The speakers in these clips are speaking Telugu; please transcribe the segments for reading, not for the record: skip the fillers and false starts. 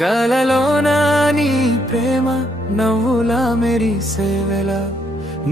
కలలోనా నీ ప్రేమ నవ్వులా మెరిసేవెలా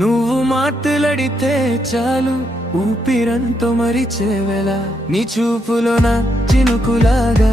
నువ్వు మాట్లాడితే చాలు ఊపిరంతో మరిచేవెలా నీ చూపులోన చినుకులాగా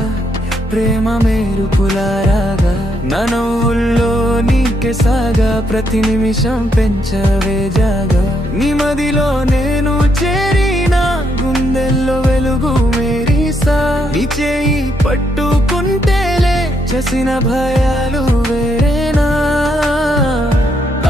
ప్రేమ మెరుపులారాగా నా నవ్వుల్లో నీకే సాగా ప్రతి నిమిషం పెంచవే జాగా నీ మదిలో నేను చేరినా గుండెల్లో వెలుగు మెరిసా నీ చేయి పట్టుకుంటేలే చేసిన భయాలు వేరేనా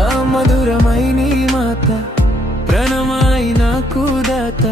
ఆ మధురమై నీ మాత ప్రణమై నాకు దాత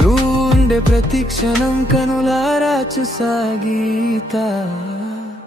నువ్వు ఉండే ప్రతి క్షణం కనులారా చూసాగీత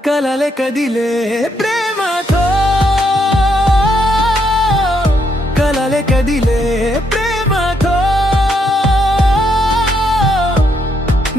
కలలే కదిలే ప్రేమతో కలలే కదిలే ప్రేమతో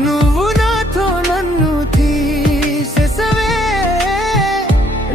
నువ్వు నాతో నన్ను తీసేసవే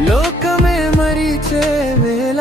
లోకమే మరిచే వేళ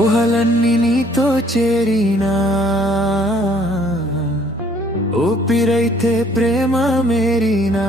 ఊహలన్నీ నీతో చేరినా ఊపిరైతే ప్రేమ మేరినా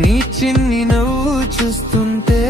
నీ చిన్ని నవ్వు చూస్తుంటే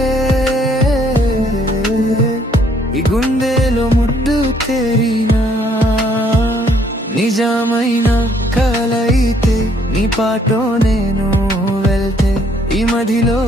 ఈ గుండెలో ముద్దు తేరినా నిజమైన కలయితే నీ పాటో నేను వెళ్తే ఈ మదిలో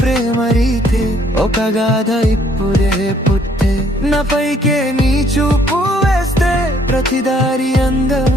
ప్రేమ రీతే ఒక గాథ ఇప్పుడే పుట్టే నా పైకే నీ చూపు వేస్తే ప్రతిదారి అందం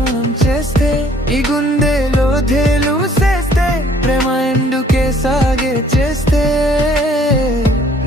చేస్తే ఈ గుండెలో ధేలు చేస్తే ప్రేమ ఎందుకే సాగే చేస్తే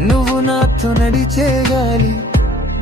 నువ్వు నాతో నడిచే గాలి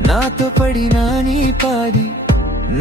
నాతో పడినా నీ పాది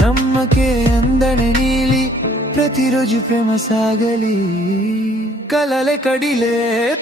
నమ్మకే అందని నీలి ప్రతిరోజు ప్రేమ సాగలి కలలే కడిలే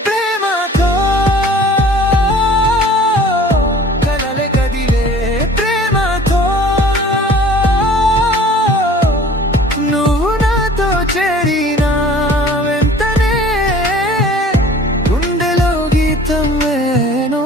ప్రేమతో కలలే కదిలే ప్రేమతో నువ్వు నాతో చేరినా వెంటనే గుండెలో గీతం వేణో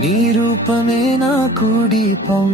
నీ రూపమే నాకు దీపం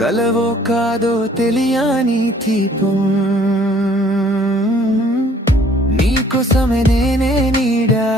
కలవో కాదో తెలియని దీపం నీకోసమే నేనే నీడా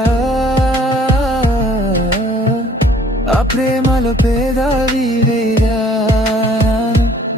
ఆ ప్రేమలో పేదవి వేరా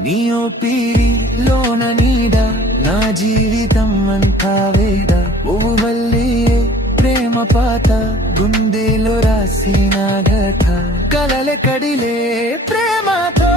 నీ ఓపిరిలోన నీడా నా జీవితం అంతా వేడా పువ్వు వల్లే ప్రేమ పాట గుండెలో రాసిన గత కలలే కడిలే ప్రేమతో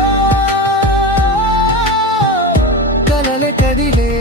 కలలే కదిలే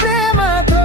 ప్రేమతో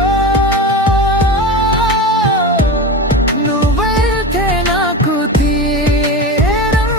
నువ్వైతే నాకు తీరం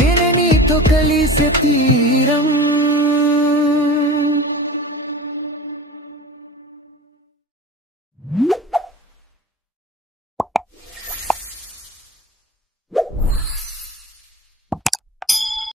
నేనే నీతో కలిసే